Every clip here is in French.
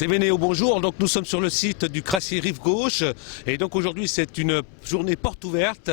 Téménéo, bonjour. Donc nous sommes sur le site du Crassier Rive Gauche et donc aujourd'hui c'est une journée porte ouverte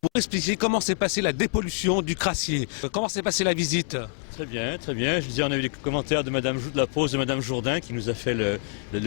pour expliquer comment s'est passée la dépollution du Crassier. Comment s'est passée la visite? Très bien, très bien. Je disais, on a eu des commentaires de la pause de Madame Jourdain qui nous a fait le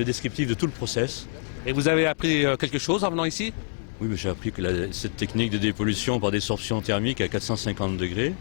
descriptif de tout le process. Et vous avez appris quelque chose en venant ici? Oui, mais j'ai appris que cette technique de dépollution par désorption thermique à 450 degrés,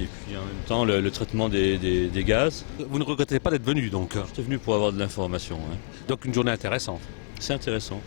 et puis en même temps le traitement des gaz. Vous ne regrettez pas d'être venu donc? J'étais venu pour avoir de l'information. Hein. Donc une journée intéressante. C'est intéressant.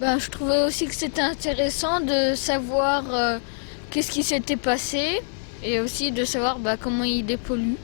Je trouvais aussi que c'était intéressant de savoir qu'est-ce qui s'était passé et aussi de savoir comment il dépollue.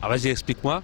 Ah vas-y, explique-moi.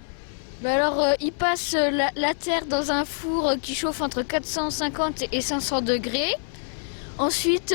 Il passe la terre dans un four qui chauffe entre 450 et 500 degrés. Ensuite,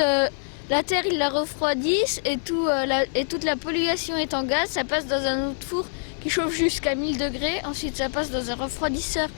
la terre, il la refroidissent et toute la pollution est en gaz. Ça passe dans un autre four qui chauffe jusqu'à 1000 degrés. Ensuite, ça passe dans un refroidisseur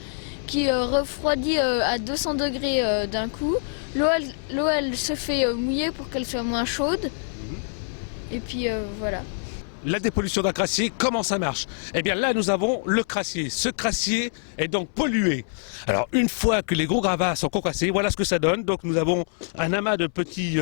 qui refroidit à 200 degrés d'un coup. L'eau, elle se fait mouiller pour qu'elle soit moins chaude. Et puis voilà. La dépollution d'un crassier, comment ça marche? Eh bien là, nous avons le crassier. Ce crassier est donc pollué. Alors une fois que les gros gravats sont concassés, voilà ce que ça donne. Donc nous avons un amas de petits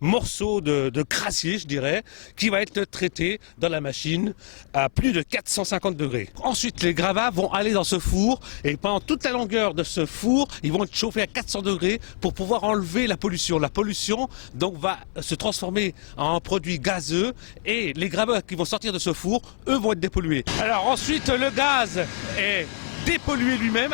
morceaux de crassier, je dirais, qui va être traité dans la machine à plus de 450 degrés. Ensuite, les gravats vont aller dans ce four et pendant toute la longueur de ce four, ils vont être chauffés à 400 degrés pour pouvoir enlever la pollution. La pollution donc va se transformer en produit gazeux et les gravats qui vont sortir de ce four, eux vont être dépollués. Alors ensuite, le gaz est dépollué lui-même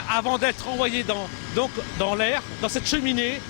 avant d'être envoyé dans l'air, dans cette cheminée.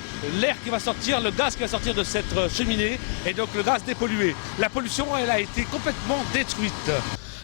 L'air qui va sortir, le gaz qui va sortir de cette cheminée et donc le gaz dépollué. La pollution, elle a été complètement détruite.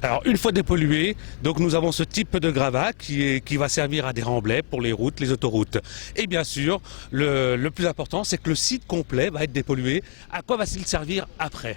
Alors une fois dépollué, donc nous avons ce type de gravat qui va servir à des remblais pour les routes, les autoroutes. Et bien sûr, le plus important, c'est que le site complet va être dépollué. À quoi va-t-il servir après ?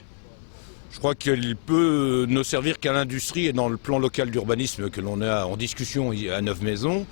Je crois qu'il peut ne servir qu'à l'industrie et dans le plan local d'urbanisme que l'on a en discussion à Neuve-Maisons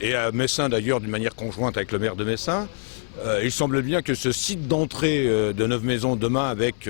et à Messin d'ailleurs d'une manière conjointe avec le maire de Messin. Il semble bien que ce site d'entrée de Neuve-Maisons demain avec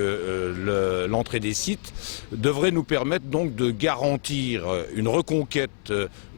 l'entrée des sites devrait nous permettre donc de garantir une reconquête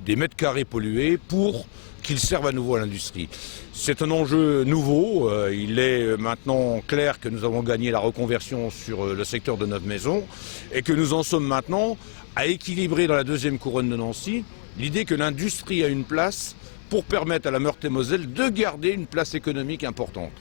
des mètres carrés pollués pour qu'ils servent à nouveau à l'industrie. C'est un enjeu nouveau. Il est maintenant clair que nous avons gagné la reconversion sur le secteur de Neuve-Maisons et que nous en sommes maintenant à équilibrer dans la deuxième couronne de Nancy l'idée que l'industrie a une place pour permettre à la Meurthe-et-Moselle de garder une place économique importante.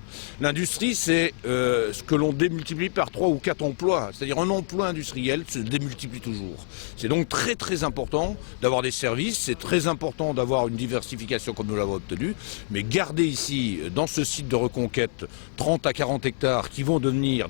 L'industrie, c'est ce que l'on démultiplie par 3 ou 4 emplois, c'est-à-dire un emploi industriel se démultiplie toujours. C'est donc très très important d'avoir des services, c'est très important d'avoir une diversification comme nous l'avons obtenu, mais garder ici, dans ce site de reconquête, 30 à 40 hectares qui vont devenir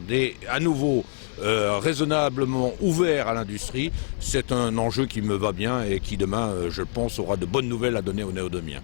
à nouveau raisonnablement ouverts à l'industrie, c'est un enjeu qui me va bien et qui demain, je pense, aura de bonnes nouvelles à donner aux Néodomiens.